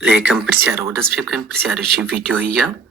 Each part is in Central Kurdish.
ليكم برسيارة ودس فيكم برسيارة شي فيديوهية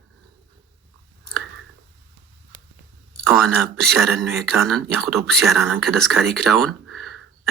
أو أنا برسيارة نوية كانن ياخدو برسيارة كدس كاري كراون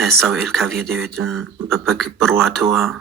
سوي الكافية ديوتن ببك برواتوا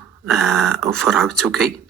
أو فرع بتوكي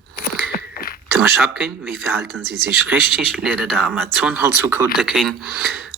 تمشابكين في حال تنزيزيش غشتيش ليرة دا ما تسون هالسو كود دكين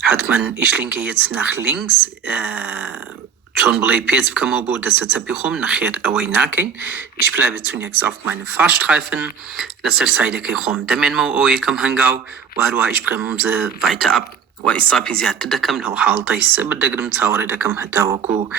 حتما إشلينكي يتس nach links schon bleibt jetzt bekommen wo das jetzt bekommen nachher away naken ich bleibe zunächst auf meinen Fahrstreifen das Seite gekommen der Menmo oy kam hangau وهروها ich bremse weiter ab وإصابي زيادة دكم لو حالتيس بدقرم تصور دكم حتى وكو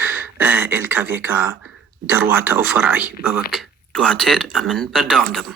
الكافيكا دروات أو فرعي ببك دواتر أمن بردام دم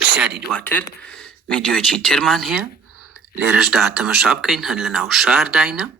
بسياري دواتر فيديو جي ترمان هي لرجدة تمشابكين هلنا وشار داينا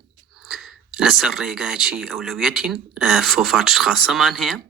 لسر ريقايتي أولويتين فوفات خاصة مان هي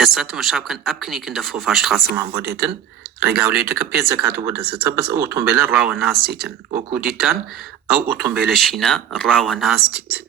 إسات مشابكين أبكني كندا فوفات خاصة مان بوديتن ريقاوليتك بيت زكاة بودستة بس أو طنبيل راوة ناستيتن وكوديتان أو طنبيل شينا راوة ناستيت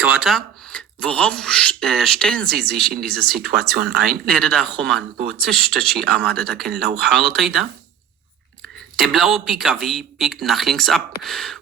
كواتا worauf stellen Sie sich in diese Situation ein? Lehre da Roman bo zishtchi amade da ken lau halatayda. Der blaue PKW biegt nach links ab.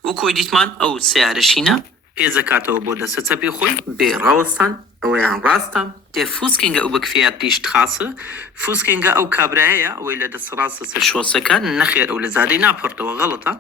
Wo koidit man aus Seare China? Pezakato boda Setzabihui, Beraustan, Oyan Rasta. Der Fußgänger überquert die Straße. Fußgänger au Cabrea, oder das Rasse zerschossen kann, nachher oder Sadina Porto Galata.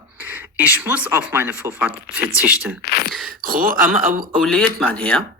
Ich muss auf meine Vorfahrt verzichten. Ho am Auliet man her.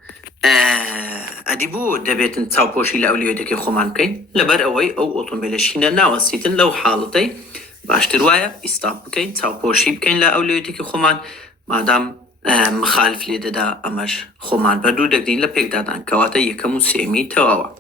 أديبو دبيتن تصاوبوشي لأوليوتك يخومان كين لبر أوي أو أوتومبيلشينا ناوسيتن لو حالتي باش رواية استاب كين تصاوبوشي بكين لأوليوتك يخومان مادام مخالف لددا أمش خومان بدو دقدين لبيك دادان كواتا يكمو سيمي تواوا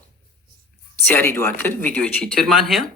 سياري دواتر فيديو يشي ترمان هي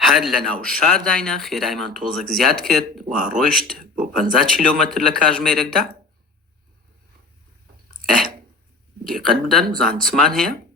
هر لناو شار داينا خيراي من توزك زياد كرد وروشت بو 50 كيلومتر لكاج ميرك دا قد بدن زان سمان هي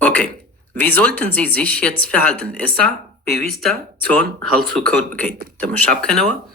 Okay, wie sollten Sie sich jetzt verhalten? Essa bewusster Zorn halt zu Code begeht. Der Maschab kenawa.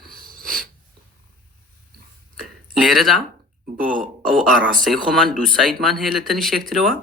Lehre da, bo au arasay khoman du side man hele tani shektirwa.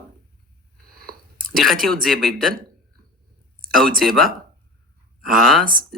دقتي أو تزيبا يبدن أو تزيبا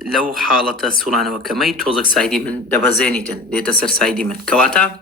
لو حالة سولان وكمي توزك سايدي من دبازينيتن ليتسر سايدي من كواتا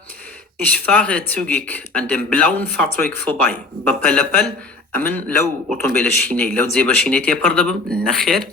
ich fahre zügig an dem blauen Fahrzeug vorbei ببلبل أمن لو أوتومبيل الشيني لو تزيبا شينيتي بردبم نخير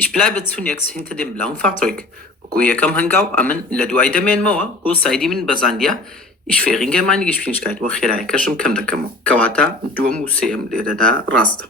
ich bleibe zunächst hinter dem blauen Fahrzeug وكوية كم هنقاو أمن لدواي دمين موا هو سايدي من بزانديا ich verringere meine Geschwindigkeit وخيراي كشم كم دكمو كواتا دومو سيم ليدا راست